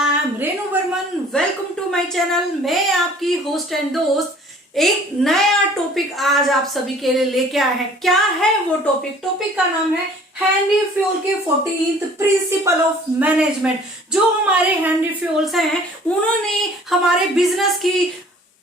I am Renu Barman. Welcome to my channel. मैं आपकी host and दोस्त एक नया टॉपिक आज आप सभी के लिए लेके आए हैं। क्या है वो टॉपिक? टॉपिक का नाम है हेनरी फ्यूल के 14th प्रिंसिपल ऑफ मैनेजमेंट। जो हमारे हेनरी फ्यूल्स हैं उन्होंने हमारे बिजनेस की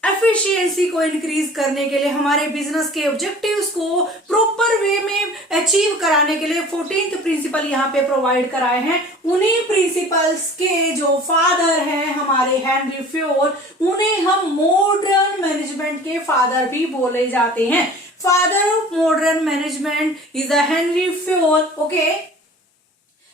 एफिशिएंसी को इंक्रीज करने के लिए, हमारे बिजनेस के ऑब्जेक्टिव्स को प्रॉपर वे में अचीव कराने के लिए 14th प्रिंसिपल यहाँ पे प्रोवाइड कराए हैं। उन्हीं प्रिंसिपल्स के जो फादर हैं हमारे हेनरी फ्यूल, उन्हें हम मॉडर्न मैनेजमेंट के फादर भी बोले जाते हैं। Father of modern management is the Henry fuel. Okay,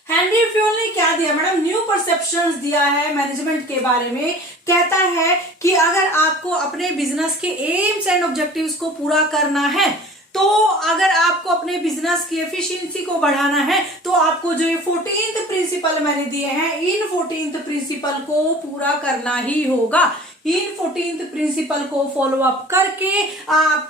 Henry Fayol ने क्या दिया मैडम? न्यू परसेप्शंस दिया है मैनेजमेंट के बारे में। कहता है कि अगर आपको अपने बिजनेस के एम्स एंड ऑब्जेक्टिव्स को पूरा करना है, तो अगर आपको अपने बिजनेस की एफिशिएंसी को बढ़ाना है, तो आपको जो ये 14th प्रिंसिपल मैंने दिए हैं, इन 14th प्रिंसिपल को पूरा करना ही होगा। इन 14th प्रिंसिपल को फॉलो अप करके आप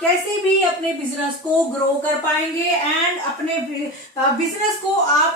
कैसे भी अपने बिजनेस को ग्रो कर पाएंगे एंड अपने बिजनेस को आप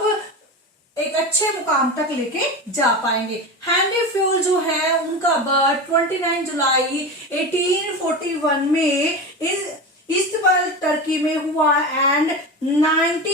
एक अच्छे मुकाम तक लेके जा पाएंगे। हेनरी फ्यूल जो है उनका बर्थ 29 जुलाई 1841 में इस्तांबुल टर्की में हुआ एंड 19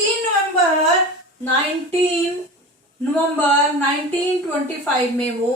नवंबर 1925 में वो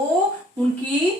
उनकी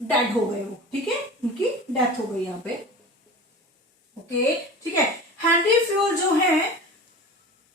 डेड हो गए। वो ठीक है, उनकी डेथ हो गई यहाँ पे। ओके, ठीक है। हेनरी फ्यूल जो है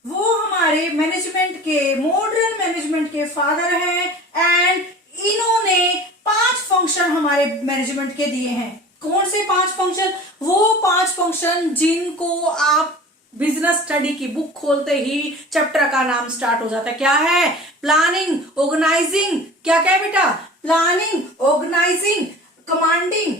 वो हमारे मैनेजमेंट के, मॉडर्न मैनेजमेंट के फादर हैं एंड इन्होंने 5 फंक्शन हमारे मैनेजमेंट के दिए हैं। कौन से 5 फंक्शन? वो 5 फंक्शन जिनको आप बिजनेस स्टडी की बुक खोलते ही चैप्टर का नाम स्टार्ट हो जाता है। क्या है? प्लानिंग, ऑर्गेनाइजिंग, क्या क्या है बेटा? Planning, organising, commanding,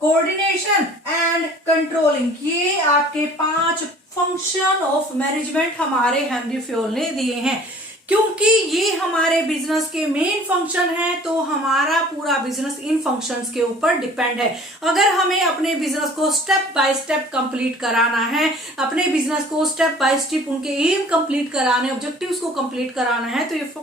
coordination and controlling. ये आपके 5 फंक्शन ऑफ मैनेजमेंट हमारे हेनरी फ्यूल ने दिए हैं। क्योंकि ये हमारे बिजनेस के मेन फंक्शन है, तो हमारा पूरा बिजनेस इन फंक्शंस के ऊपर डिपेंड है। अगर हमें अपने बिजनेस को स्टेप बाय स्टेप कंप्लीट कराना है, अपने बिजनेस को स्टेप बाय स्टेप उनके एम कंप्लीट कराने, ऑब्जेक्टिव्स को कंप्लीट कराना है, तो ये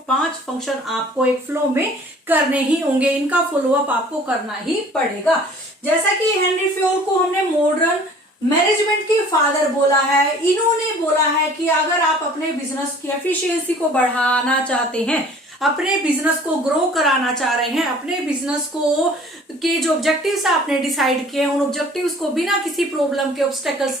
5 फंक्शन आपको एक फ्लो में करने ही होंगे। इनका फॉलोअप आपको करना ही पड़ेगा। जैसा कि हेनरी फ्यूल को हमने मॉडर्न मैनेजमेंट के फादर बोला है, इन्होंने बोला है कि अगर आप अपने बिजनेस की एफिशिएंसी को बढ़ाना चाहते हैं, अपने बिजनेस को ग्रो कराना चाह रहे हैं, अपने बिजनेस को के जो ऑब्जेक्टिव्स आपने डिसाइड किए, उन ऑब्जेक्टिव्स को बिना किसी प्रॉब्लम के, ऑब्स्टेकल्स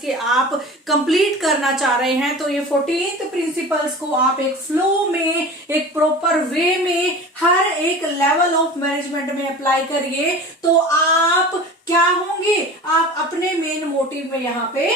के आप कंप्लीट करना चाह रहे हैं, तो ये 14th प्रिंसिपल्स को आप एक फ्लो में, एक प्रॉपर वे में हर एक लेवल ऑफ मैनेजमेंट में अप्लाई करिए, तो आप क्या होंगे? आप अपने मेन मोटिव में यहाँ पे,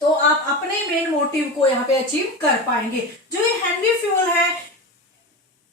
तो आप अपने मेन मोटिव को यहाँ पे अचीव कर पाएंगे। जो ये हेनरी फ्यूल है,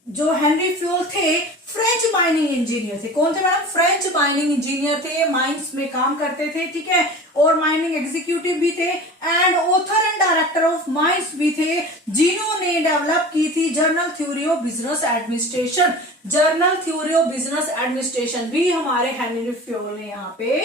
जो हेनरी फ्यूल थे, फ्रेंच माइनिंग इंजीनियर थे। कौन थे मैडम? फ्रेंच माइनिंग इंजीनियर थे, माइंस में काम करते थे, ठीक है, और माइनिंग एग्जीक्यूटिव भी थे and author and director of mines भी थे, जिन्होंने डेवलप की थी journal theory of business administration. Journal theory of business administration भी हमारे हेनरी फ्यूल ने यहाँ पे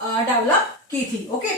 डेवलप की थी। ओके,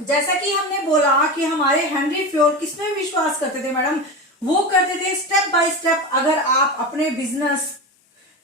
जैसा कि हमने बोला कि हमारे हेनरी फ्यूल किसमें विश्वास करते थे मैडम? वो करते थे स्टेप बाय स्टेप, अगर आप अपने बिजनेस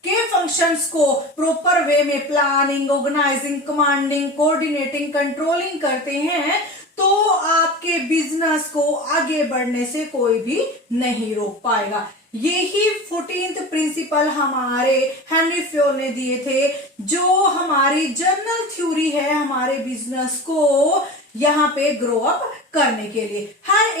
के फंक्शंस को प्रॉपर वे में planning, organising, commanding, coordinating, controlling करते हैं, तो आपके बिजनेस को आगे बढ़ने से कोई भी नहीं रोक पाएगा। यही 14th प्रिंसिपल हमारे हेनरी फ्यूल ने दिए थे, जो हमारी जर्नल थ्योरी है हमारे बिजनेस को यहाँ पे ग्रो अप करने के लिए। हर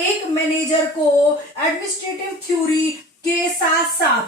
एक मैनेजर को एडमिनिस्ट्रेटिव थ्योरी के साथ साथ,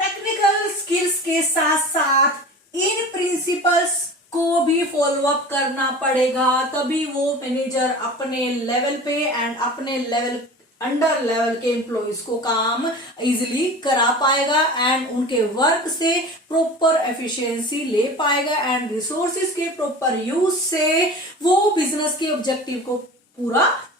टेक्निकल स्किल्स के साथ साथ इन प्रिंसिपल्स को भी फॉलो अप करना पड़ेगा, तभी वो मैनेजर अपने लेवल पे एंड अपने लेवल अंडर लेवल के एम्प्लॉइज को काम इजिली करा पाएगा एंड उनके वर्क से प्रॉपर एफिशिएंसी ले पाएगा एंड रिसोर्सेज के प्रॉपर यूज से वो बिजनेस के ऑब्जेक्टिव को पूरा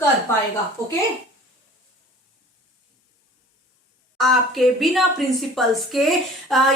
कर पाएगा। ओके, आपके बिना प्रिंसिपल्स के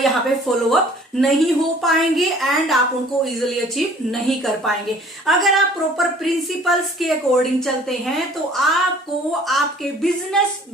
यहाँ पे फॉलो अप नहीं हो पाएंगे एंड आप उनको इजिली अचीव नहीं कर पाएंगे। अगर आप प्रॉपर प्रिंसिपल्स के अकॉर्डिंग चलते हैं तो आपको आपके बिजनेस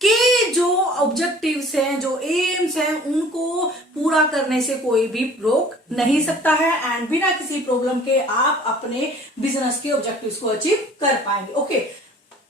के जो ऑब्जेक्टिव्स हैं, जो एम्स हैं उनको पूरा करने से कोई भी रोक नहीं सकता है, एंड बिना किसी प्रॉब्लम के आप अपने बिजनेस के ऑब्जेक्टिव्स को अचीव कर पाएंगे। ओके,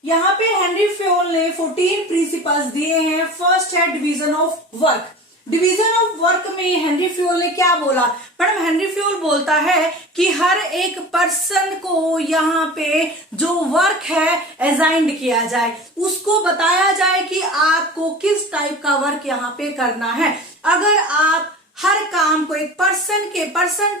यहाँ पे हेनरी फ्योल ने 14 प्रिंसिपल्स दिए हैं। फर्स्ट है division of work. Division of work में हेनरी फ्योल ने क्या बोला? मैडम, हेनरी फ्योल बोलता है कि हर एक पर्सन को यहाँ पे जो वर्क है असाइन्ड किया जाए, उसको बताया जाए कि आपको किस टाइप का वर्क यहाँ पे करना है। अगर आप हर काम को एक पर्सन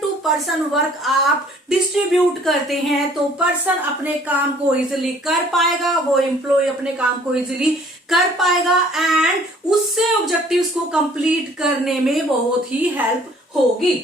टू पर्सन वर्क आप डिस्ट्रीब्यूट करते हैं तो पर्सन अपने काम को इजीली कर पाएगा, वो एम्प्लॉय अपने काम को इजीली कर पाएगा, एंड उससे ऑब्जेक्टिव्स को कंप्लीट करने में बहुत ही हेल्प होगी।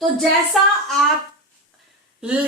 तो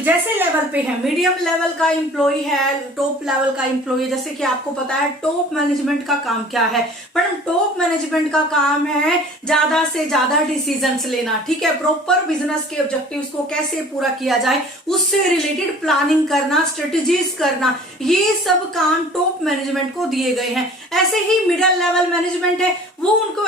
जैसे लेवल पे है, मीडियम लेवल का एम्प्लॉय है, टॉप लेवल का एम्प्लॉय, जैसे कि आपको पता है टॉप मैनेजमेंट का काम क्या है? मैडम, टॉप मैनेजमेंट का काम है ज्यादा से ज्यादा डिसीजंस लेना, ठीक है, प्रॉपर बिजनेस के ऑब्जेक्टिव्स को कैसे पूरा किया जाए उससे रिलेटेड प्लानिंग करना, स्ट्रेटेजीज करना, ये सब काम टॉप मैनेजमेंट को दिए गए हैं। ऐसे ही मिडिल लेवल मैनेजमेंट है, वो उनको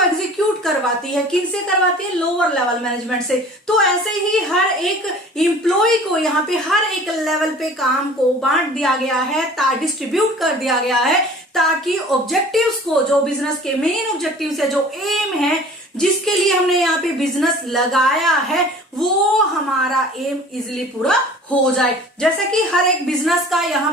एग्जीक्यूट करवाती है। किनसे करवाती है? लोअर लेवल मैनेजमेंट से। तो ऐसे ही हर एक एम्प्लॉय को यहाँ पे हर एक लेवल पे काम को बांट दिया गया है, डिस्ट्रीब्यूट कर दिया गया है, ताकि ऑब्जेक्टिव्स को, जो बिजनेस के मेन ऑब्जेक्टिव्स है, जो एम है, जिसके लिए हमने यहाँ पे बिजनेस लगाया है, वो हमारा एम इजिली पूरा हो जाए। जैसे कि हर एक बिजनेस का यहाँ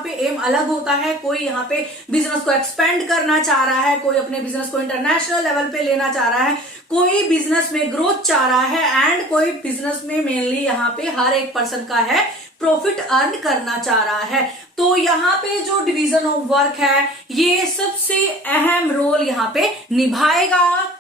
पे एम अलग होता है। कोई यहाँ पे बिजनेस को एक्सपेंड करना चाह रहा है, कोई अपने बिजनेस को इंटरनेशनल लेवल पे लेना चाह रहा है, कोई बिजनेस में ग्रोथ चाह रहा है, एंड कोई बिजनेस में मेनली यहाँ पे हर एक पर्सन का है प्रॉफिट अर्न करना चाह रहा है। तो यहाँ पे जो डिवीजन ऑफ वर्क है, ये सबसे अहम रोल यहाँ पे निभाएगा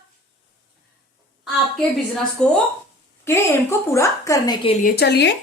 आपके बिजनेस के एम को पूरा करने के लिए। चलिए,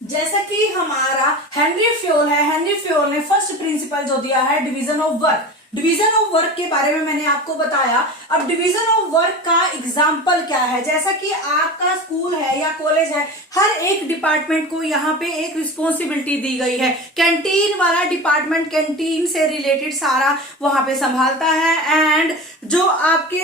जैसा कि हमारा हेनरी फ्योल है, हेनरी फ्योल ने फर्स्ट प्रिंसिपल जो दिया है division of work. Division of work के बारे में मैंने आपको बताया। अब डिवीजन ऑफ वर्क का एग्जाम्पल क्या है? जैसा कि आपका स्कूल है या कॉलेज है, हर एक डिपार्टमेंट को यहाँ पे एक रिस्पॉन्सिबिलिटी दी गई है। कैंटीन वाला डिपार्टमेंट कैंटीन से रिलेटेड सारा वहां पे संभालता है, एंड जो आपके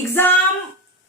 एग्जाम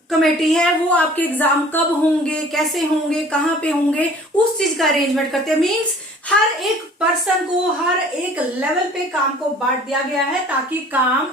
कमेटी है वो आपके एग्जाम कब होंगे, कैसे होंगे, कहां पे होंगे, उस चीज का अरेंजमेंट करते हैं। मींस हर एक पर्सन को हर एक लेवल पे काम को बांट दिया गया है, ताकि काम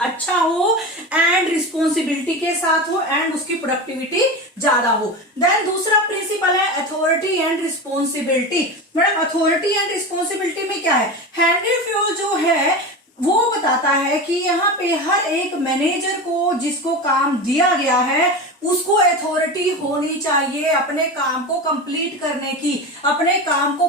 अच्छा हो एंड रिस्पॉन्सिबिलिटी के साथ हो, एंड उसकी प्रोडक्टिविटी ज्यादा हो। देन दूसरा प्रिंसिपल है authority and responsibility. Madam, authority and responsibility में क्या है? हेनरी फ्योल जो है वो बताता है कि यहाँ पे हर एक मैनेजर को जिसको काम दिया गया है, उसको अथॉरिटी होनी चाहिए अपने काम को कंप्लीट करने की, अपने काम को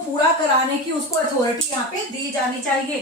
पूरा कराने की, उसको अथॉरिटी यहाँ पे दी जानी चाहिए।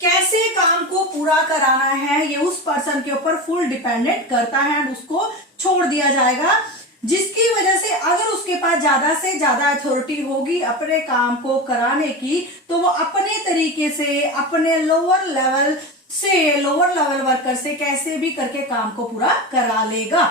कैसे काम को पूरा कराना है ये उस पर्सन के ऊपर फुल डिपेंडेंट करता है, एंड उसको छोड़ दिया जाएगा, जिसकी वजह से अगर उसके पास ज्यादा से ज्यादा अथॉरिटी होगी अपने काम को कराने की, तो वो अपने तरीके से अपने लोअर लेवल वर्कर से कैसे भी करके काम को पूरा करा लेगा।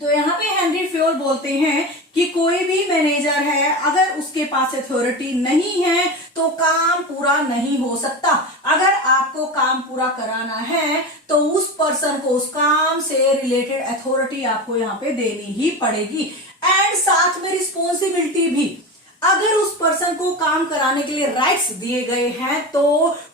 तो यहाँ पे हेनरी फ्योल बोलते हैं कि कोई भी मैनेजर है, अगर उसके पास अथॉरिटी नहीं है तो काम पूरा नहीं हो सकता। अगर आपको काम पूरा कराना है तो उस पर्सन को उस काम से रिलेटेड अथॉरिटी आपको यहाँ पे देनी ही पड़ेगी, एंड साथ में रिस्पॉन्सिबिलिटी भी। अगर उस पर्सन को काम कराने के लिए राइट्स दिए गए हैं तो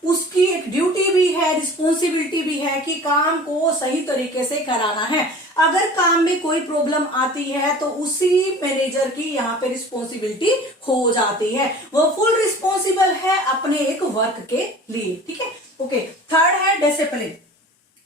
उसकी एक ड्यूटी भी है, रिस्पॉन्सिबिलिटी भी है कि काम को सही तरीके से कराना है। अगर काम में कोई प्रॉब्लम आती है तो उसी मैनेजर की यहाँ पे रिस्पॉन्सिबिलिटी हो जाती है, वो फुल रिस्पॉन्सिबल है अपने एक वर्क के लिए। ठीक है, ओके। थर्ड है डिसिप्लिन।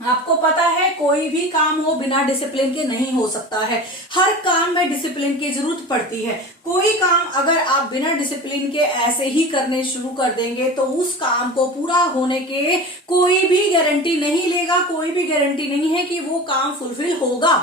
आपको पता है कोई भी काम हो बिना डिसिप्लिन के नहीं हो सकता है, हर काम में डिसिप्लिन की जरूरत पड़ती है। कोई काम अगर आप बिना डिसिप्लिन के ऐसे ही करने शुरू कर देंगे तो उस काम को पूरा होने के कोई भी गारंटी नहीं लेगा, कोई भी गारंटी नहीं है कि वो काम फुलफिल होगा।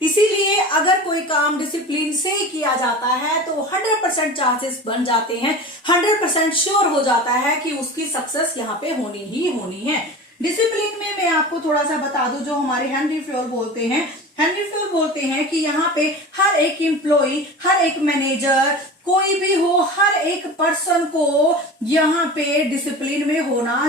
इसीलिए अगर कोई काम डिसिप्लिन से किया जाता है तो 100% चांसेस बन जाते हैं, 100% श्योर हो जाता है कि उसकी सक्सेस यहाँ पे होनी ही होनी है। डिसिप्लिन में मैं आपको थोड़ा सा बता दूं, जो हमारे हेनरी फ्योल बोलते हैं, हेनरी फ्योल बोलते हैं कि यहाँ पे हर एक एम्प्लॉय, हर एक मैनेजर, कोई भी हो, हर एक पर्सन को यहाँ पे डिसिप्लिन में होना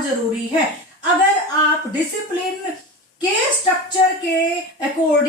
जरूरी है। अगर आप डिसिप्लिन के स्ट्रक्चर के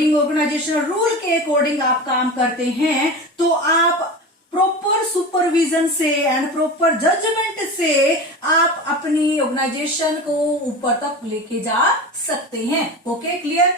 अकॉर्डिंग, ऑर्गेनाइजेशनल रूल के अकॉर्डिंग आप काम करते हैं, तो आप प्रॉपर सुपरविजन से एंड प्रॉपर जजमेंट से आप अपनी ऑर्गेनाइजेशन को ऊपर तक लेके जा सकते हैं। Okay, clear.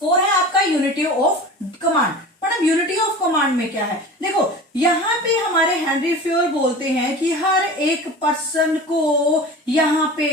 4 है आपका unity of command. Madam unity of command में क्या है? देखो यहाँ पे हमारे हेनरी फ्योल बोलते हैं कि हर एक पर्सन को यहाँ पे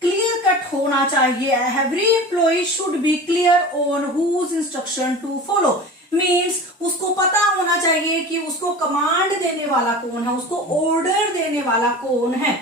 क्लियर कट होना चाहिए। Every employee should be clear on whose instruction to follow. Means उसको पता होना चाहिए कि उसको कमांड देने वाला कौन है, उसको ऑर्डर देने वाला कौन है,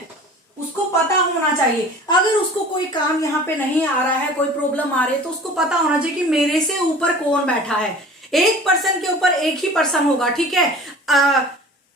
उसको पता होना चाहिए। अगर उसको कोई काम यहाँ पे नहीं आ रहा है, कोई प्रॉब्लम आ रही है, तो उसको पता होना चाहिए कि मेरे से ऊपर कौन बैठा है। एक पर्सन के ऊपर एक ही पर्सन होगा, ठीक है।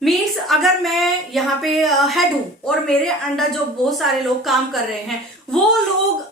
मीन्स अगर मैं यहाँ पे हेड हूं और मेरे अंडर जो बहुत सारे लोग काम कर रहे हैं, वो लोग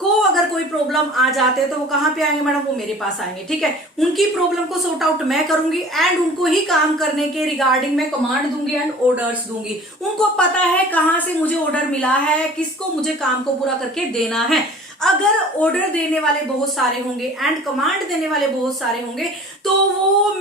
को अगर कोई प्रॉब्लम आ जाते हैं तो वो कहां पे आएंगे मैडम? वो मेरे पास आएंगे, ठीक है। उनकी प्रॉब्लम को सॉर्ट आउट मैं करूंगी एंड उनको ही काम करने के रिगार्डिंग मैं कमांड दूंगी एंड ऑर्डर्स दूंगी। उनको पता है कहां से मुझे ऑर्डर मिला है, किसको मुझे काम को पूरा करके देना है। अगर ऑर्डर देने वाले बहुत सारे होंगे एंड कमांड देने वाले बहुत सारे होंगे, तो वो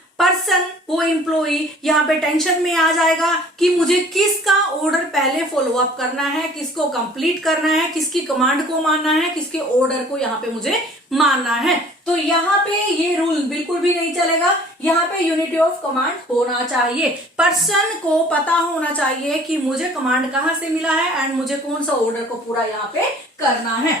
पर्सन, वो एम्प्लॉई यहाँ पे टेंशन में आ जाएगा कि मुझे किसका ऑर्डर पहले फॉलो अप करना है, किसको कंप्लीट करना है, किसकी कमांड को मानना है, किसके ऑर्डर को यहाँ पे मुझे मानना है। तो यहाँ पे ये रूल बिल्कुल भी नहीं चलेगा। यहाँ पे यूनिटी ऑफ कमांड होना चाहिए। पर्सन को पता होना चाहिए कि मुझे कमांड कहां से मिला है एंड मुझे कौन सा ऑर्डर को पूरा यहाँ पे करना है।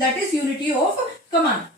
That is unity of command.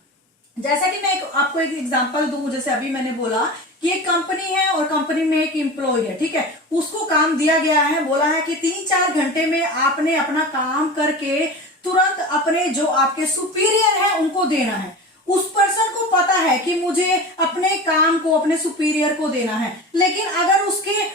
जैसा कि मैं आपको एक एग्जांपल दूं, जैसे अभी मैंने बोला कि एक कंपनी है और कंपनी में एक एम्प्लॉय है, ठीक है। उसको काम दिया गया है, बोला है कि 3-4 घंटे में आपने अपना काम करके तुरंत अपने जो आपके सुपीरियर है उनको देना है। उस पर्सन को पता है कि मुझे अपने काम को अपने सुपीरियर को देना है, लेकिन अगर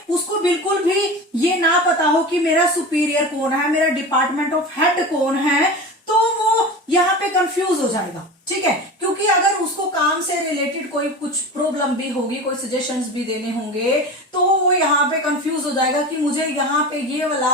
उसको बिल्कुल भी ये ना पता हो कि मेरा सुपीरियर कौन है, मेरा डिपार्टमेंट ऑफ हेड कौन है, तो वो यहाँ पे कंफ्यूज हो जाएगा, ठीक है। क्योंकि अगर उसको काम से रिलेटेड कोई कुछ प्रॉब्लम भी होगी, कोई सजेशंस भी देने होंगे, तो वो यहाँ पे कंफ्यूज हो जाएगा कि मुझे यहाँ पे ये वाला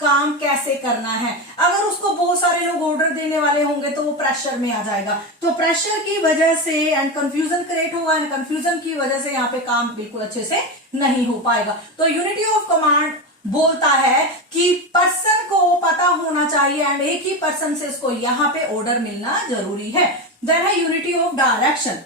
काम कैसे करना है। अगर उसको बहुत सारे लोग ऑर्डर देने वाले होंगे तो वो प्रेशर में आ जाएगा। तो प्रेशर की वजह से एंड कंफ्यूजन क्रिएट होगा एंड कंफ्यूजन की वजह से यहाँ पे काम बिल्कुल अच्छे से नहीं हो पाएगा। तो यूनिटी ऑफ कमांड बोलता है कि पर्सन को पता होना चाहिए एंड एक ही पर्सन से इसको यहाँ पे ऑर्डर मिलना जरूरी है। देन है unity of direction.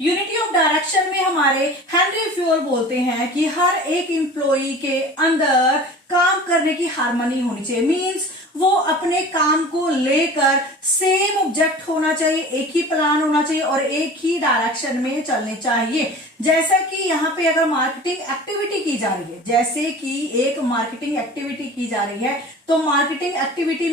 Unity of direction में हमारे हेनरी फ्योल बोलते हैं कि हर एक एम्प्लॉई के अंदर काम करने की हार्मनी होनी चाहिए। मींस वो अपने काम को लेकर सेम ऑब्जेक्ट होना चाहिए, एक ही प्लान होना चाहिए और एक ही डायरेक्शन में चलने चाहिए। जैसा कि यहाँ पे अगर मार्केटिंग एक्टिविटी की जा रही है, जैसे कि एक मार्केटिंग एक्टिविटी की जा रही है, तो मार्केटिंग एक्टिविटी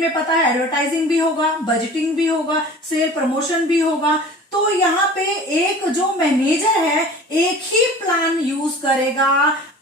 में पता है एडवर्टाइजिंग भी होगा, बजटिंग भी होगा, सेल प्रमोशन भी होगा। तो यहाँ पे एक जो मैनेजर है एक ही प्लान यूज करेगा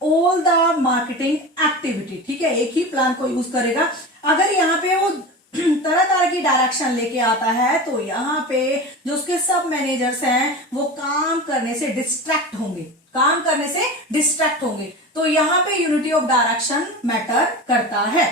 ऑल द मार्केटिंग एक्टिविटी, ठीक है, एक ही प्लान को यूज करेगा। अगर यहाँ पे वो तरह तरह की डायरेक्शन लेके आता है तो यहाँ पे जो उसके सब मैनेजर्स हैं वो काम करने से डिस्ट्रैक्ट होंगे, तो यहाँ पे यूनिटी ऑफ डायरेक्शन मैटर करता है।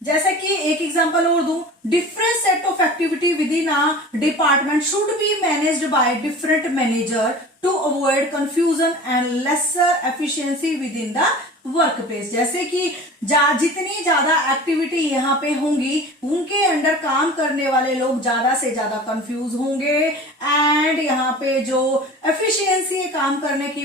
जैसे कि एक एग्जांपल और दूं, different set of activity within a department should be managed by different manager to avoid confusion and lesser efficiency within the work place. जैसे कि जितनी ज्यादा एक्टिविटी यहाँ पे होंगी उनके अंडर काम करने वाले लोग ज्यादा से ज्यादा कंफ्यूज होंगे एंड यहाँ पे जो एफिशिएंसी है काम करने की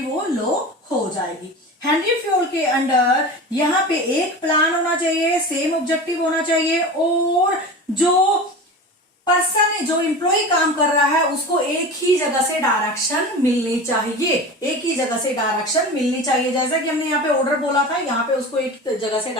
वो लो हो जाएगी। हेनरी फ्योल के अंडर यहाँ पे एक प्लान होना चाहिए, सेम ऑब्जेक्टिव होना चाहिए और जो पर्सन, जो एम्प्लॉय काम कर रहा है उसको एक ही जगह से डायरेक्शन मिलनी चाहिए, जैसा कि हमने यहाँ पे ऑर्डर बोला था, यहाँ पे उसको एक जगह से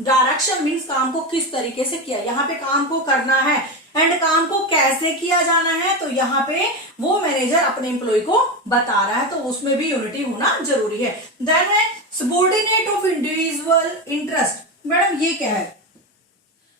डायरेक्शन मीन्स काम को किस तरीके से किया, यहाँ पे काम को करना है एंड काम को कैसे किया जाना है, तो यहाँ पे वो मैनेजर अपने एम्प्लॉय को बता रहा है, तो उसमें भी यूनिटी होना जरूरी है। देन है subordinate of individual interest. Madam ये क्या है?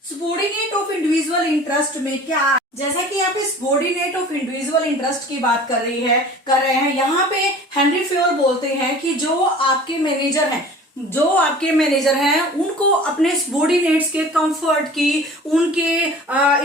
सबऑर्डिनेट ऑफ इंडिविजुअल इंटरेस्ट में क्या, जैसा कि यहाँ पे सबऑर्डिनेट ऑफ इंडिविजुअल इंटरेस्ट की बात कर रहे हैं, यहाँ पे हेनरी फ्योल बोलते हैं कि जो आपके मैनेजर हैं जो आपके मैनेजर हैं उनको अपने सबॉर्डिनेट्स के कंफर्ट की, उनके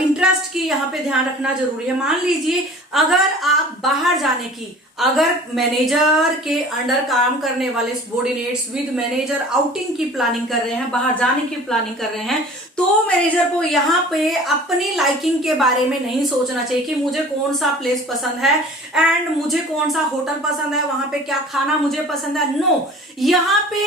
इंटरेस्ट की यहाँ पे ध्यान रखना जरूरी है। मान लीजिए अगर आप बाहर जाने की, अगर मैनेजर के अंडर काम करने वाले सबॉर्डिनेट्स विद मैनेजर आउटिंग की प्लानिंग कर रहे हैं, बाहर जाने की प्लानिंग कर रहे हैं, तो मैनेजर को यहाँ पे अपनी लाइकिंग के बारे में नहीं सोचना चाहिए कि मुझे कौन सा प्लेस पसंद है एंड मुझे कौन सा होटल पसंद है, वहां पे क्या खाना मुझे पसंद है। नो, यहाँ पे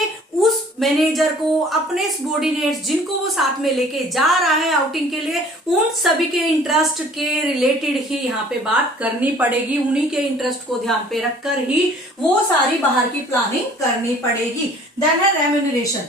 उस मैनेजर को अपने सबॉर्डिनेट्स जिनको वो साथ में लेके जा रहा है आउटिंग के लिए, उन सभी के इंटरेस्ट के रिलेटेड ही यहाँ पे बात करनी पड़ेगी। उन्हीं के इंटरेस्ट को ध्यान पे रखकर ही वो सारी बाहर की प्लानिंग करनी पड़ेगी। देन है remuneration.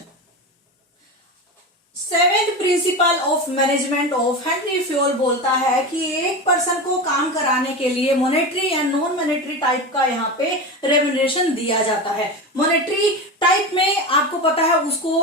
Seventh principle of management of Henry fuel बोलता है कि एक पर्सन को काम कराने के लिए monetary and non monetary type का यहाँ पे रेम्यूनरेशन दिया जाता है। मॉनेटरी टाइप में आपको पता है उसको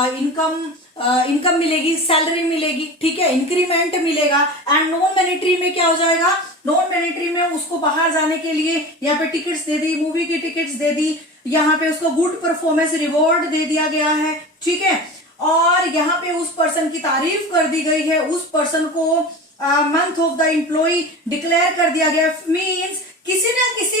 इनकम मिलेगी, सैलरी मिलेगी, ठीक है, इंक्रीमेंट मिलेगा। एंड नॉन मॉनेटरी में क्या हो जाएगा, नॉन मॉनेटरी में उसको बाहर जाने के लिए यहाँ पे टिकट्स दे दी, मूवी की टिकट्स दे दी, यहाँ पे उसको गुड परफॉर्मेंस रिवॉर्ड दे दिया गया है, ठीक है, और यहाँ पे उस पर्सन की तारीफ कर दी गई है, उस पर्सन को month of the employee declare कर दिया गया। मींस किसी ना किसी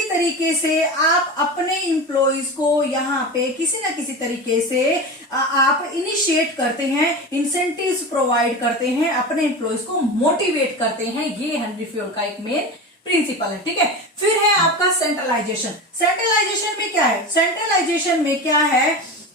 तरीके से आप अपने एम्प्लॉयज को यहाँ पे किसी ना किसी तरीके से आप इनिशिएट करते हैं, इंसेंटिव्स प्रोवाइड करते हैं, अपने एम्प्लॉयज को मोटिवेट करते हैं। ये हेनरी फ्यूल का एक मेन प्रिंसिपल है, ठीक है। फिर है आपका सेंट्रलाइजेशन। सेंट्रलाइजेशन में क्या है, सेंट्रलाइजेशन में क्या है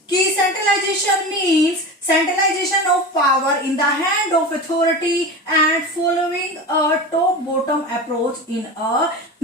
कि centralisation means centralization of power in the hand of authority and following a top bottom approach in a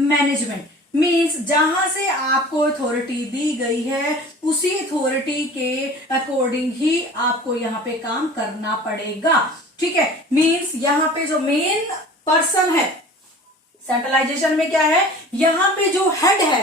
management means जहां से आपको अथॉरिटी दी गई है उसी अथॉरिटी के अकॉर्डिंग ही आपको यहाँ पे काम करना पड़ेगा, ठीक है। मीन्स यहाँ पे जो मेन पर्सन है सेंट्रलाइजेशन में क्या है, यहाँ पे जो हेड है,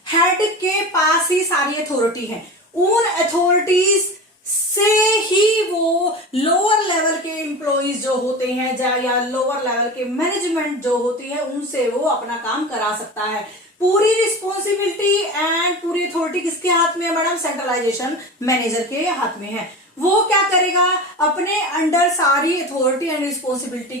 हेड के पास ही सारी अथॉरिटी है। उन अथॉरिटीज से ही वो लोअर लेवल के एम्प्लॉइज जो होते हैं या लोअर लेवल के मैनेजमेंट जो होती है उनसे वो अपना काम करा सकता है। पूरी रिस्पॉन्सिबिलिटी एंड पूरी अथॉरिटी किसके हाथ में है मैडम, सेंट्रलाइजेशन मैनेजर के हाथ में है। वो क्या करेगा, अपने अंडर सारी अथॉरिटी एंड रिस्पॉन्सिबिलिटी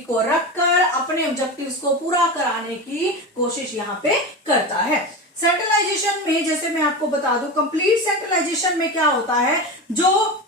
को रखकर अपने ऑब्जेक्टिव्स को पूरा कराने की कोशिश यहाँ पे करता है। सेंट्रलाइजेशन में जैसे मैं आपको बता दूं, कंप्लीट सेंट्रलाइजेशन में क्या होता है, जो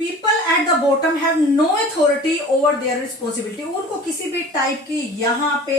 people at the bottom have no authority over their responsibility, उनको किसी भी टाइप की यहाँ पे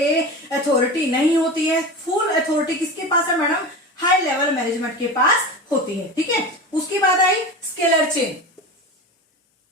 अथॉरिटी नहीं होती है। फुल अथॉरिटी किसके पास है मैडम, हाई लेवल मैनेजमेंट के पास होती है, ठीक है। उसके बाद आई स्केलर चेन।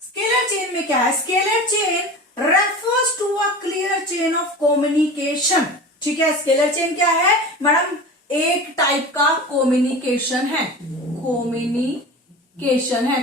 स्केलर चेन में क्या है, scalar chain refers to a clear chain of communication, ठीक है। स्केलर चेन क्या है मैडम, एक टाइप का कम्युनिकेशन है,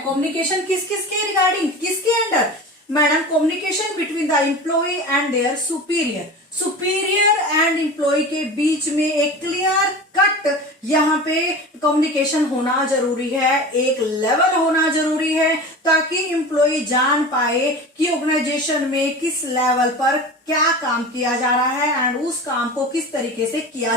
कम्युनिकेशन किस किस के रिगार्डिंग, किसके under madam, communication between the employee and their superior, superior and employee के बीच में एक क्लियर कट यहाँ पे कम्युनिकेशन होना जरूरी है, एक लेवल होना जरूरी है, ताकि एम्प्लॉय जान पाए कि ऑर्गेनाइजेशन में किस लेवल पर क्या काम किया जा रहा है एंड उस काम को किस तरीके से किया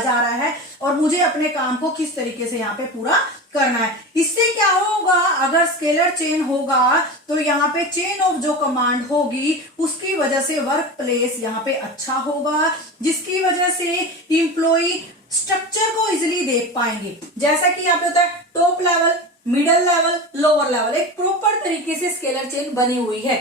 जा रहा है और मुझे अपने काम को किस तरीके से यहाँ पे पूरा करना है। इससे क्या होगा, अगर स्केलर चेन होगा तो यहाँ पे चेन ऑफ जो कमांड होगी उसकी वजह से वर्क प्लेस यहाँ पे अच्छा होगा, जिसकी वजह से एम्प्लॉय स्ट्रक्चर को इजिली देख पाएंगे। जैसा कि यहाँ पे होता है top level, middle level, lower level, एक प्रॉपर तरीके से स्केलर चेन बनी हुई है।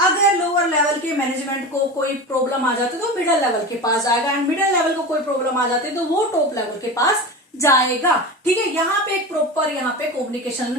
अगर लोअर लेवल के मैनेजमेंट को कोई प्रॉब्लम आ जाती है तो मिडल लेवल के पास जाएगा एंड मिडल लेवल को कोई प्रॉब्लम आ जाती है तो वो टॉप लेवल के पास जाएगा, ठीक है। यहाँ पे एक प्रॉपर यहाँ पे कम्युनिकेशन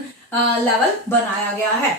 लेवल बनाया गया है।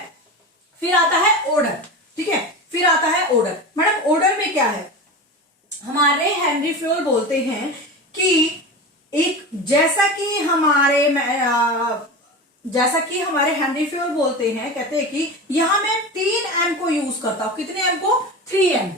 फिर आता है ऑर्डर, ठीक है, फिर आता है ऑर्डर। मैडम ऑर्डर में क्या है, हमारे हेनरी फ्यूल बोलते हैं कि एक जैसा कि हमारे हेनरी फ्यूल बोलते हैं, कहते हैं कि यहां मैं 3M को यूज करता हूं। कितने M को, 3M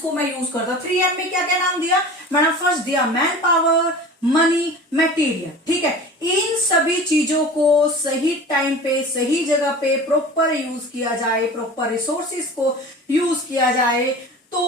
को मैं यूज करता हूं। 3M में क्या क्या नाम दिया मैंने, फर्स्ट दिया मैन पावर, मनी, मटेरियल, ठीक है। इन सभी चीजों को सही टाइम पे सही जगह पे प्रॉपर यूज किया जाए, प्रॉपर रिसोर्सेस को यूज किया जाए तो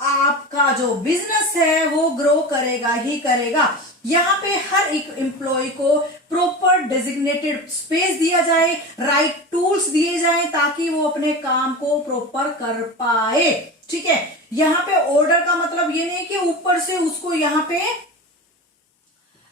आपका जो बिजनेस है वो ग्रो करेगा ही करेगा। यहाँ पे हर एक एम्प्लॉय को प्रॉपर डेजिग्नेटेड स्पेस दिया जाए, राइट टूल्स दिए जाए ताकि वो अपने काम को प्रॉपर कर पाए। ठीक है, यहाँ पे ऑर्डर का मतलब ये नहीं कि ऊपर से उसको यहाँ पे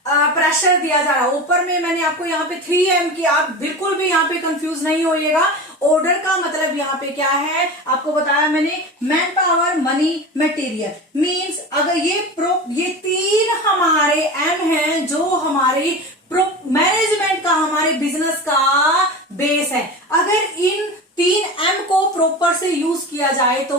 प्रेशर दिया जा रहा है। ऊपर में मैंने आपको यहाँ पे 3M की, आप बिल्कुल भी यहाँ पे कंफ्यूज नहीं होइएगा। ऑर्डर का मतलब यहाँ पे क्या है आपको बताया मैंने, man power, money, material. Means अगर ये तीन हमारे एम हैं जो हमारी मैनेजमेंट का, हमारे बिजनेस का बेस है। अगर इन 3M को प्रॉपर से यूज किया जाए तो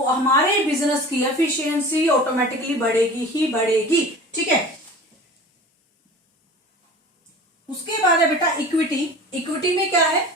हमारे बिजनेस की एफिशिएंसी ऑटोमेटिकली बढ़ेगी ही बढ़ेगी। ठीक है, उसके बाद है बेटा इक्विटी। इक्विटी में क्या है?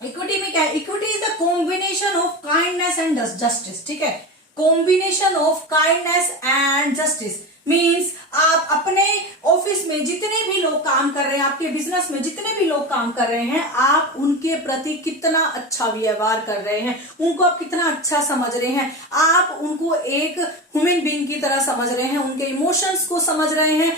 Equity is the combination of kindness and justice. ठीक है, combination of kindness and justice means आप अपने ऑफिस में जितने भी लोग काम कर रहे हैं, आपके बिजनेस में जितने भी लोग काम कर रहे हैं, आप उनके प्रति कितना अच्छा व्यवहार कर रहे हैं, उनको आप कितना अच्छा समझ रहे हैं, आप उनको एक ह्यूमन बीइंग की तरह समझ रहे हैं, उनके इमोशंस को समझ रहे हैं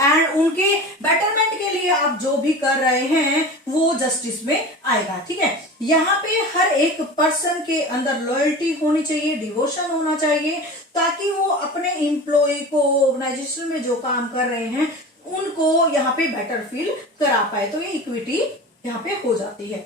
एंड उनके बेटरमेंट के लिए आप जो भी कर रहे हैं वो जस्टिस में आएगा। ठीक है, यहाँ पे हर एक पर्सन के अंदर लॉयल्टी होनी चाहिए, डिवोशन होना चाहिए ताकि वो अपने एम्प्लॉय को, ऑर्गेनाइजेशन में जो काम कर रहे हैं उनको यहाँ पे बेटर फील करा पाए। तो ये इक्विटी यहाँ पे हो जाती है।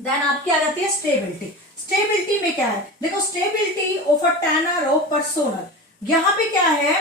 देन आपकी आ जाती है स्टेबिलिटी। स्टेबिलिटी में क्या है? देखो, stability of a tenure of personnel. यहाँ पे क्या है,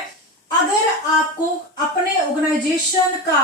अगर आपको अपने ऑर्गेनाइजेशन का,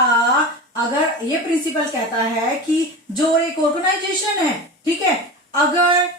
अगर ये प्रिंसिपल कहता है कि जो एक ऑर्गेनाइजेशन है, ठीक है, अगर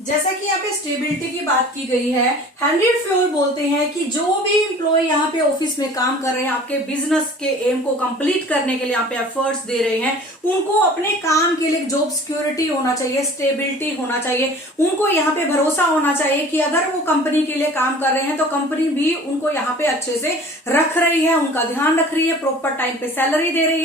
जैसा कि यहाँ पे स्टेबिलिटी की बात की गई है, हेनरी फ्योल बोलते हैं कि जो भी एम्प्लॉय यहाँ पे ऑफिस में काम कर रहे हैं, आपके बिजनेस के एम को कंप्लीट करने के लिए यहाँ पे एफर्ट्स दे रहे हैं, उनको अपने काम के लिए जॉब सिक्योरिटी होना चाहिए, स्टेबिलिटी होना चाहिए, उनको यहाँ पे भरोसा होना चाहिए कि अगर वो कंपनी के लिए काम कर रहे हैं तो कंपनी भी उनको यहाँ पे अच्छे से रख रही है, उनका ध्यान रख रही है, प्रॉपर टाइम पे सैलरी दे रही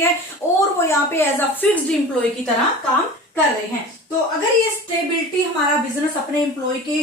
है और वो यहाँ पे एज अ फिक्स्ड एम्प्लॉय की तरह काम कर रहे हैं। तो अगर ये स्टेबिलिटी हमारा बिजनेस अपने एम्प्लॉय के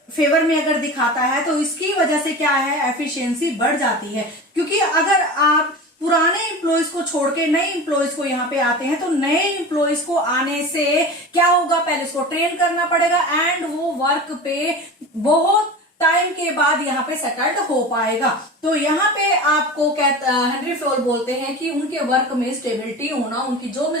फेवर में अगर दिखाता है तो इसकी वजह से क्या है, एफिशिएंसी बढ़ जाती है। क्योंकि अगर आप पुराने एम्प्लॉयज को छोड़ के नए एम्प्लॉयज को यहाँ पे आते हैं तो नए एम्प्लॉयज को आने से क्या होगा, पहले उसको ट्रेन करना पड़ेगा एंड वो वर्क पे बहुत टाइम के बाद यहाँ पे सेटल्ड हो पाएगा। तो यहाँ पे आपको हेनरी फ्योल बोलते हैं कि उनके वर्क में स्टेबिलिटी होना, उनकी जॉब में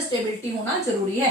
स्टेबिलिटी होना जरूरी है।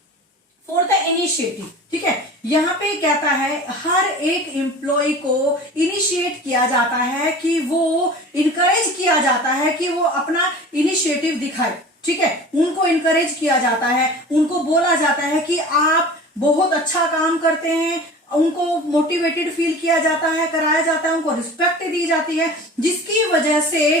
फॉर द इनिशिएटिव, ठीक है, यहाँ पे कहता है हर एक एम्प्लॉय को इनिशिएट किया जाता है कि वो इनकरेज किया जाता है कि वो अपना इनिशिएटिव दिखाए। ठीक है, उनको इनकरेज किया जाता है, उनको बोला जाता है कि आप बहुत अच्छा काम करते हैं, उनको मोटिवेटेड फील किया जाता है, कराया जाता है, उनको रिस्पेक्ट दी जाती है, जिसकी वजह से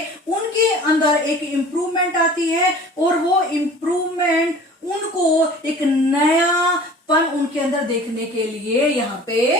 उनके अंदर एक इम्प्रूवमेंट आती है और वो इम्प्रूवमेंट उनको एक नयापन उनके अंदर देखने के लिए यहाँ पे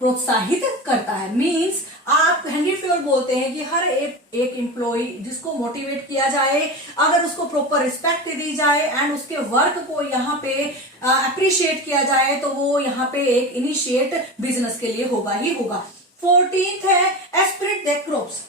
प्रोत्साहित करता है। मींस आप हेनरी फ्योल बोलते हैं कि हर एक एम्प्लॉय जिसको मोटिवेट किया जाए, अगर उसको प्रॉपर रिस्पेक्ट दी जाए एंड उसके वर्क को यहाँ पे अप्रिशिएट किया जाए तो वो यहाँ पे एक इनिशिएट बिजनेस के लिए होगा ही होगा। 14th है esprit de corps.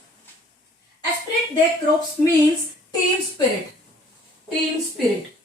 Esprit de corps means team spirit. Team spirit,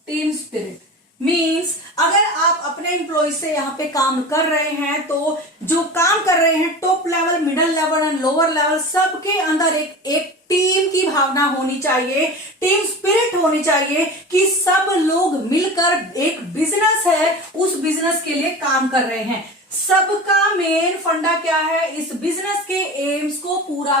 team spirit means अगर आप अपने एम्प्लॉय से यहाँ पे काम कर रहे हैं तो जो काम कर रहे हैं top level, middle level and lower level, सबके अंदर एक टीम की भावना होनी चाहिए, टीम स्पिरिट होनी चाहिए कि सब लोग मिलकर एक बिजनेस है, उस बिजनेस के लिए काम कर रहे हैं। सबका मेन फंडा क्या है, इस बिजनेस के एम्स को पूरा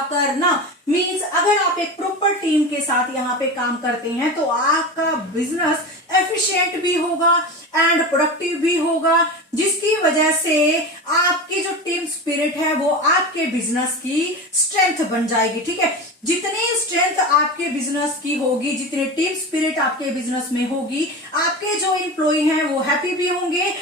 करना। मींस अगर आप एक प्रॉपर टीम के साथ यहाँ पे काम करते हैं तो आपका बिजनेस एफिशिएंट भी होगा एंड प्रोडक्टिव भी होगा, जिसकी वजह से आपकी जो टीम स्पिरिट है वो आपके बिजनेस की स्ट्रेंथ बन जाएगी। ठीक है, जितनी स्ट्रेंथ आपके बिजनेस की होगी, जितनी टीम स्पिरिट आपके बिजनेस में होगी, आपके जो एम्प्लॉय हैं वो हैप्पी भी होंगे,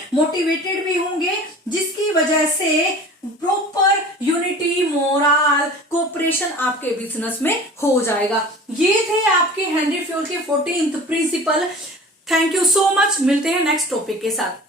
मोटिवेटेड भी होंगे, जिसकी वजह से प्रॉपर यूनिटी, मोरल, कोऑपरेशन आपके बिजनेस में हो जाएगा। ये थे आपके हेनरी फ्यूल के 14th principle. Thank you so much. मिलते हैं नेक्स्ट टॉपिक के साथ।